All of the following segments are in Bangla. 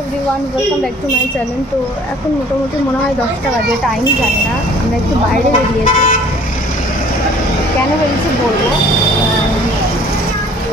Everyone, welcome back to my channel. তো এখন মোটামুটি মনে হয় 10টা বাজে, টাইম জানি না। আমরা একটু বাইরে বেরিয়েছি। কেন বেরিয়েছি বলবো,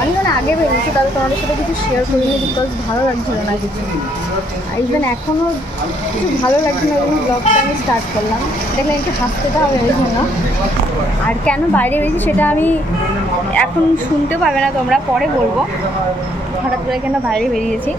আমি মানে আগে বেরিয়েছি, তবে তোমাদের সাথে কিছু শেয়ার করিনি বিকজ ভালো লাগছিল না কিছু। ইভেন এখনও কিছু ভালো লাগছে না যখন ব্লগটা আমি স্টার্ট করলাম। দেখলে একটু হাসতে তো হবে ওই জন্য। আর কেন বাইরে বেরিয়েছি সেটা আমি এখন শুনতে পাবে না তোমরা, পরে বলবো হঠাৎ করে কেন বাইরে বেরিয়েছি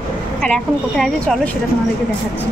আর এখন কোথায় আছে চলো সেটা তোমাদেরকে দেখাচ্ছি।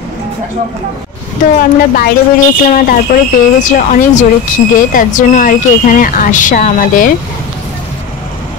তো আমরা বাইরে বেরিয়েছিলাম আর তারপরে পেয়ে গেছিলো অনেক জোরে খিদে, তার জন্য আর কি এখানে আসা। আমাদের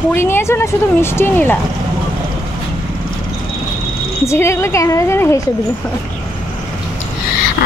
পুরি নিয়েছো না শুধু মিষ্টি নিলা? যে দেখলো ক্যামেরা যেন হেসে দিল।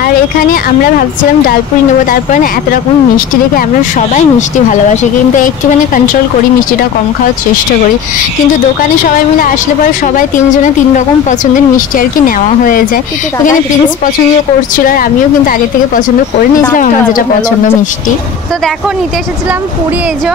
আর এখানে আমরা ভাবছিলাম ডালপুরি নেবো, তারপরে না এত রকম মিষ্টি দেখে আমরা সবাই মিষ্টি ভালোবাসি, কিন্তু একটুখানি কন্ট্রোল করি, মিষ্টিটা কম খাওয়ার চেষ্টা করি। কিন্তু দোকানে সবাই মিলে আসলে পরে সবাই তিনজনে 3 রকম পছন্দের মিষ্টি আর কি নেওয়া হয়ে যায়। এখানে প্রিন্স পছন্দ করছিল আর আমিও কিন্তু আগে থেকে পছন্দ করে নিয়েছিলাম আমার যেটা পছন্দ মিষ্টি। তো দেখো নিতে এসেছিলাম পুরি, এই যে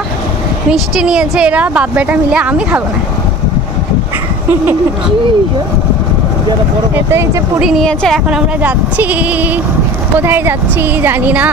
মিষ্টি নিয়েছে এরা বাপ বেটা মিলে, আমি খাবো না। এতে এই যে পুরি নিয়েছে, এখন আমরা যাচ্ছি, কোথায় যাচ্ছি জানি না।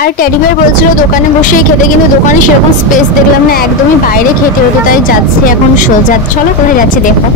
আর টেডি বিয়ার বলছিল দোকানে বসেই খেতে, কিন্তু দোকানে সেরকম স্পেস দেখলাম না, একদমই বাইরে খেতে হতো, তাই যাচ্ছি এখন সোজা। চলো কোথায় যাচ্ছি দেখো।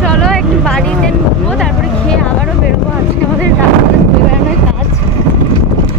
চলো একটু বাড়িতে ঢুকবো, তারপরে খেয়ে আবারও বেরোবো। আজকে আমাদের রাস্তাতে ঘুরে বেড়ানোর কাজ।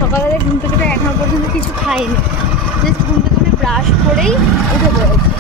সকালে ঘুম থেকে এখনো পর্যন্ত কিছু খাইনি, জাস্ট ঘুম থেকে ব্রাশ করেই উঠে পড়েছি,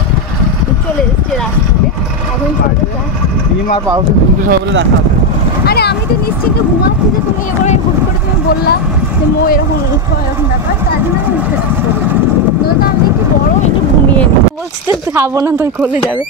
চলে এসেছি রাস্তাতে। এখন আরে আমি তো নিশ্চিন্তে ঘুমাচ্ছি, যে তুমি এবারে হুট করে তুমি বললা যে মো এরকম উঠো এরকম ব্যাপার, তার জন্য আমি উঠে যাচ্ছি। দইটা আমি একটু গরম, একটু ঘুমিয়ে নিই। বলছি তো খাবো না, দই গলে যাবে।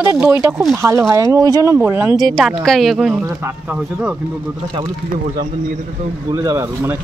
ওদের দইটা খুব ভালো হয়, আমি ওই জন্য বললাম যে টাটকা ইয়ে করে নি। টাটকা হয়েছে তো, কিন্তু দইটা কেবল ফ্রিজে পড়ছে, আমাকে নিয়ে যেতে তো গলে যাবে আর মানে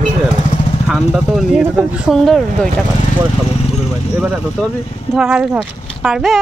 বুঝে যাবে। ঠান্ডা তো নিয়ে যেতে খুব সুন্দর দইটা করে পরে খাবো ওদের বাইরে। এবারে ধরতে পারবি? ধর হাতে ধর, পারবে?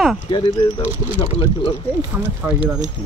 এই সামনে ছয়কে দাঁড়িয়েছি,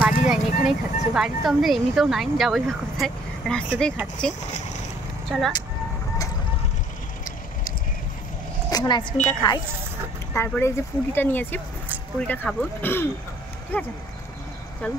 বাড়ি যাইনি, এখানেই খাচ্ছি। বাড়ি তো আমাদের এমনিতেও নাই, যাবোই বা কোথায়, রাস্তাতেই খাচ্ছি। চলো এখন আইসক্রিমটা খাই, তারপরে এই যে পুরিটা নিয়েছি, পুরিটা খাবো। ঠিক আছে চলো।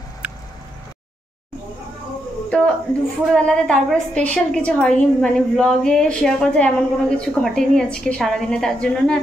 তো দুপুরবেলাতে তারপরে স্পেশাল কিছু হয়নি, মানে ব্লগে শেয়ার করতে এমন কোনো কিছু ঘটেনি আজকে সারাদিনে, তার জন্য না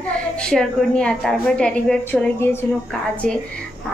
শেয়ার করিনি। আর তারপরে টেডি বিয়ার চলে গিয়েছিল কাজে,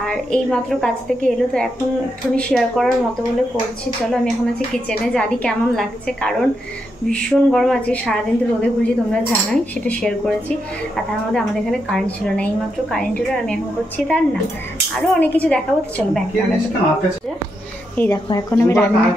আর এই মাত্র কাজ থেকে এলো, তো এখন একটুখানি শেয়ার করার মতো বলে করছি। চলো আমি এখন আছি কিচেনে, জানি কেমন লাগছে, কারণ ভীষণ গরম আছে, সারাদিন তো রোদে ঘুরছি তোমরা জানোই, সেটা শেয়ার করেছি। আর তার মধ্যে আমাদের এখানে কারেন্ট ছিল না, এই মাত্র কারেন্ট ছিল, আমি এখন করছি তার না, আরও অনেক কিছু দেখাবো। তো চলো ব্যাক। এই দেখো এখন আমি রান্না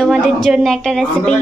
তোমাদের জন্য একটা রেসিপি,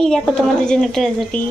এই দেখো তোমাদের জন্য একটা রেসিপি,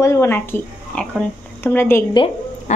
বলবো নাকি এখন তোমরা দেখবে,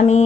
আমি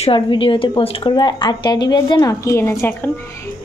শর্ট ভিডিওতে পোস্ট করবো। আর টেডি বিয়ার জানো কি এনেছে এখন,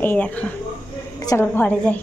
এই দেখো। চলো ঘরে যাই।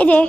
এই যে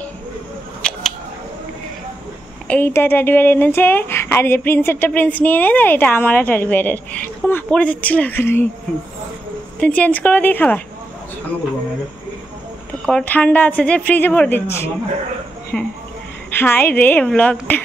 এইটা টেডি বিয়ার এনেছে, আর যে প্রিন্সেরটা প্রিন্স নিয়ে এনেছে, এটা আমার টেডি বিয়ারের। মা পড়ে যাচ্ছিল এখন, তুমি চেঞ্জ করে দিয়ে খাবা তো, ঠান্ডা আছে যে ফ্রিজে ভরে দিচ্ছি। হ্যাঁ হাই রে, ব্লগটা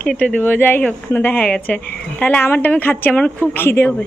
কেটে দেবো, যাই হোক না, দেখা গেছে। তাহলে আমারটা আমি খাচ্ছি, আমার খুব খিদে হবে,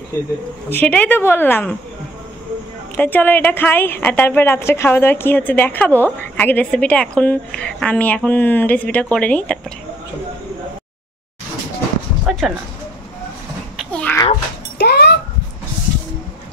সেটাই তো বললাম। তাই চলো এটা খাই, আর তারপরে রাত্রে খাওয়া দাওয়া কী হচ্ছে দেখাবো। আগে রেসিপিটা আমি এখন রেসিপিটা করে নিই, তারপরে ও ছোনা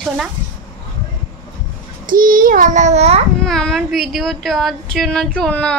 ছোনা কি হলো আমার ভিডিওতে আসছে না ছোনা,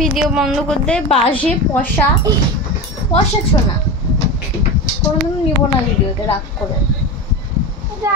ভিডিও বন্ধ করতে বাসে পশা ছোনা, কোনোদিন নিব না ভিডিওতে, রাগ করে।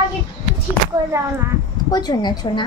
আগে ঠিক করে দাও না, ও ছোনা ছোনা,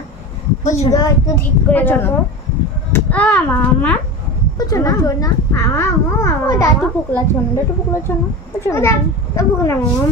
ও ছোনা একটু ঠিক করে দাও। মামা ও ছোনা ছোনা, ও ডাটু ফুকলা ছোনা, ডাটু ফুকলা ছোনা, ও ছোনা ডাটু ফুকলা মামা,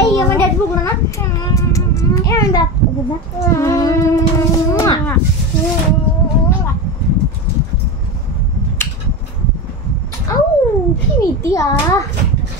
এই আমার ডাটু ফুকলা না, এই আমি দাঁত কি মিষ্টি,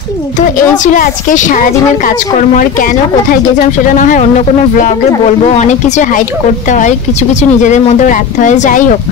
কি তো এই ছিল আজকে সারাদিনের কাজকর্ম। আর কেন কোথায় গেছিলাম সেটা না হয় অন্য কোনো ব্লগে বলবো, অনেক কিছু হাইড করতে হয়, কিছু কিছু নিজেদের মধ্যেও রাখতে হয়। যাই হোক,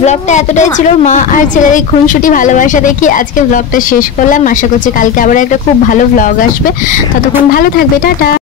ব্লগটা এতটাই ছিল মা আর ছেলের এই খুনসুটি ভালোবাসা দেখি আজকে ব্লগটা শেষ করলাম। আশা করছি কালকে আবার একটা খুব ভালো ব্লগ আসবে। ততক্ষণ ভালো থাকবে, টাটা।